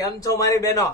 કેમ છો મારી બહેનો?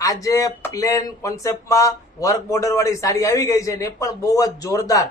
આજે પ્લેન કોન્સેપ્ટમાં વર્ક બોર્ડર વાળી સાડી આવી ગઈ છે ને એ પણ બહુ જ જોરદાર.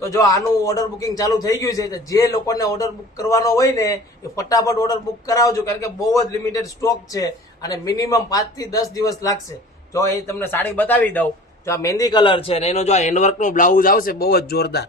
તો જો આનું ઓર્ડર બુકિંગ ચાલુ થઈ ગયું છે તો જે લોકોને ઓર્ડર બુક કરવાનો હોય ને એ ફટાફટ ઓર્ડર બુક કરાવજો, કારણ કે બહુ જ લિમિટેડ સ્ટોક છે અને મિનિમમ 5 થી 10 દિવસ લાગશે. જો એ તમને સાડી બતાવી દઉં. જો આ મહેંદી કલર છે અને એનો જો હેન્ડવર્કનો બ્લાઉઝ આવશે બહુ જ જોરદાર,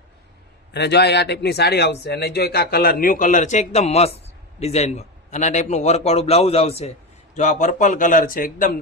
અને જો આ ટાઈપની સાડી આવશે અને જો એક આ કલર ન્યૂ કલર છે એકદમ મસ્ત ડિઝાઇનમાં, અને આ ટાઈપનું વર્કવાળું બ્લાઉઝ આવશે. જો આ પર્પલ કલર છે એકદમ,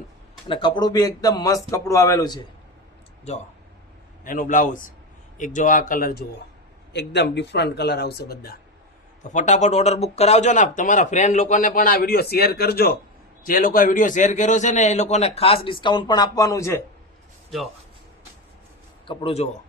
અને કપડું બી એકદમ મસ્ત કપડું આવેલું છે. જો એનું બ્લાઉઝ એક, જો આ કલર જુઓ એકદમ ડિફરન્ટ કલર આવશે બધા. તો ફટાફટ ઓર્ડર બુક કરાવજો ને. તમારા ફ્રેન્ડ લોકોને પણ આ વિડીયો શેર કરજો. જે લોકોએ વિડીયો શેર કર્યો છે ને એ લોકોને ખાસ ડિસ્કાઉન્ટ પણ આપવાનું છે. જો કપડું જુઓ,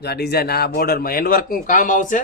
જો આ ડિઝાઇન, આ બોર્ડરમાં હેન્ડવર્કનું કામ આવશે.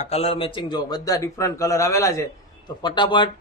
આ કલર મેચિંગ જો બધા ડિફરન્ટ કલર આવેલા છે. તો ફટાફટ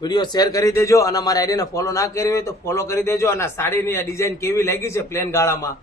વિડીયો શેર કરી દેજો, અને અમારા આઈડીને ફોલો ના કરી હોય તો ફોલો કરી દેજો. અને સાડીની આ ડિઝાઇન કેવી લાગી છે પ્લેન ગાળામાં,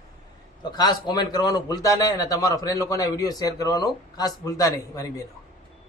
તો ખાસ કોમેન્ટ કરવાનું ભૂલતા નહીં, અને તમારા ફ્રેન્ડ લોકોને વિડીયો શેર કરવાનું ખાસ ભૂલતા નહીં મારી બહેનો.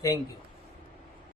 Thank you.